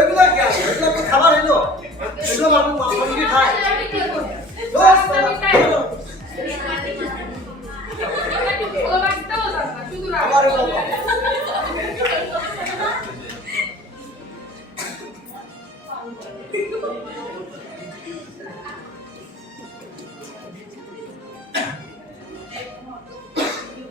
এগুলা কি আছে? এগুলা তো খাবার হইলো। এগুলো মানুষ মুরগি খায়। আবার এগুলো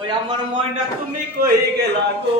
ওই আমার ময়না তুমি কই গেলা গো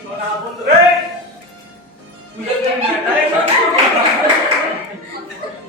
সোনা বন্ধু রে তুই যে নাটাই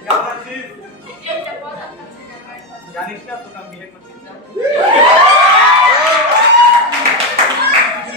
গামাছিস জানিস না তোরা বিয়ে করছিস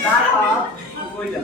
না না কই যা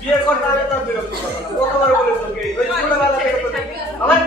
বিয়ে করতে হলে তো বিরক্ত করবে না কতবার বলে তোকে ওই ছোটবেলা থেকে তো আবার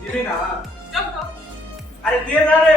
দিবি না আরে দিয়ে যা রে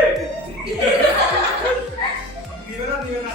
দিবে না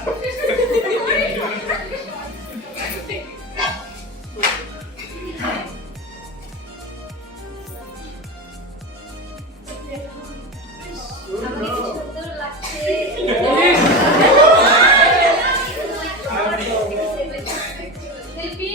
সুন্দর লাগছে শিল্পী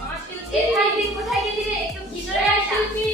আমার শিল্পী কোথায় গেলি রে একটু ভিতরে আয় শিল্পী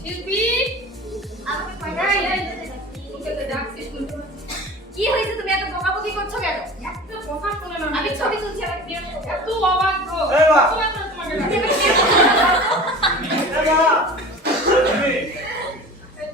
শিল্পী আমাকে পাঠাই ওকে তো ডাকছিস কি হয়েছে তুমি এত বকাবকি করছো কেন এত কথা শুনে না আমি ছবি তুলছি আর এত অবাক গো এই বাবা তোমাকে এই বাবা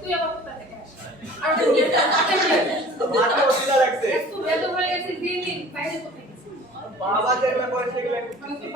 তুই আবার কোথা থেকে আসছিস আর তুই মাথা অসুবিধা লাগছে একটু বেদ হয়ে গেছে দিন বাইরে কোথায় গেছিস বাবা দেখলে পরে থেকে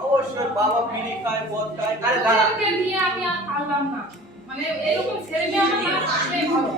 অবশ্যই বাবা বিড়ি খায় মদ খায় আরে দাঁড়া ওকে নিয়ে আমি আর পারলাম না মানে এরকম ছেলে মেয়ে আমার না থাকলে ভালো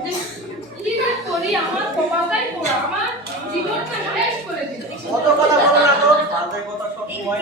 কি না করি আমার কপালটাই পোড়া আমার জীবনটা শেষ করে দিল কত কথা বলো না তো বাজার কথা সব সময়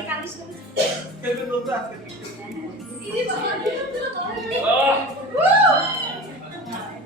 খেলবে তো আজকে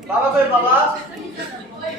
বাবা কই বাবা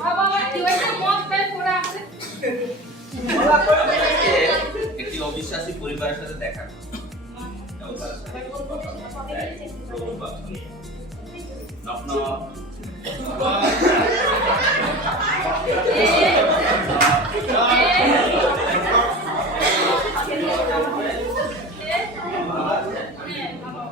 বাবা আমার কি হয়েছে মদটাই পোড়া আছে বাবা কই একটি অবিশ্বাসী পরিবারের সাথে দেখা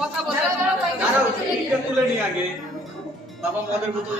কথা বলতে দাঁড়াও এইটা তুলে নি আগে বাবা মদের বোতল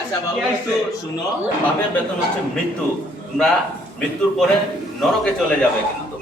আচ্ছা বাবা একটু শুনো বাপের বেতন হচ্ছে মৃত্যু তোমরা মৃত্যুর পরে নরকে চলে যাবে কিন্তু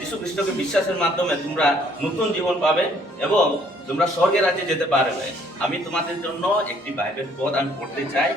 যীশু খ্রিস্টকে বিশ্বাসের মাধ্যমে তোমরা নতুন জীবন পাবে এবং তোমরা স্বর্গের রাজ্যে যেতে পারবে আমি তোমাদের জন্য একটি বাইবেল পদ আমি পড়তে চাই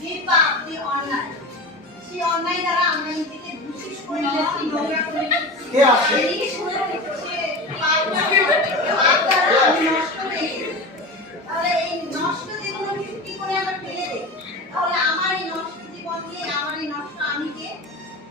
যে পাপ যে অন্যায় সেই অন্যায় দ্বারা আমরা নিজেকে দোষী করে নিয়েছি নোংরা করে কে আছে এই শুনে সে পাপ দ্বারা আমি নষ্ট হয়ে গেছি। তাহলে এই নষ্ট জীবন কি করে আমরা ফেলে দেই তাহলে আমার এই নষ্ট জীবনকে আমার এই নষ্ট আমিকে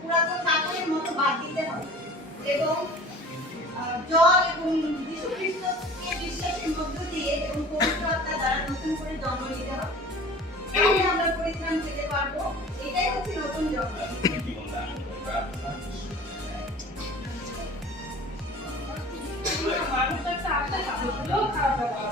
পুরাতন কাপড়ের মতো বাদ দিতে হবে এবং জল এবং যীশু খ্রিস্টকে বিশ্বাসের মধ্য দিয়ে এবং পবিত্র আত্মা দ্বারা নতুন করে জন্ম নিতে হবে তাহলে আমরা পরিত্রাণ পেতে পারবো এটাই হচ্ছে নতুন জন্ম মানুষটা একটা আশা থাকলো খারাপ ব্যাপার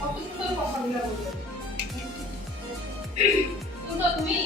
কত সুন্দর কথা বলে বলছে তুমি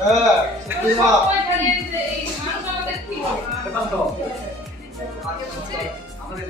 হ্যাঁ মা এখানে এই মানুষ আমাদের কি দেখো তো আমাদের আমাদের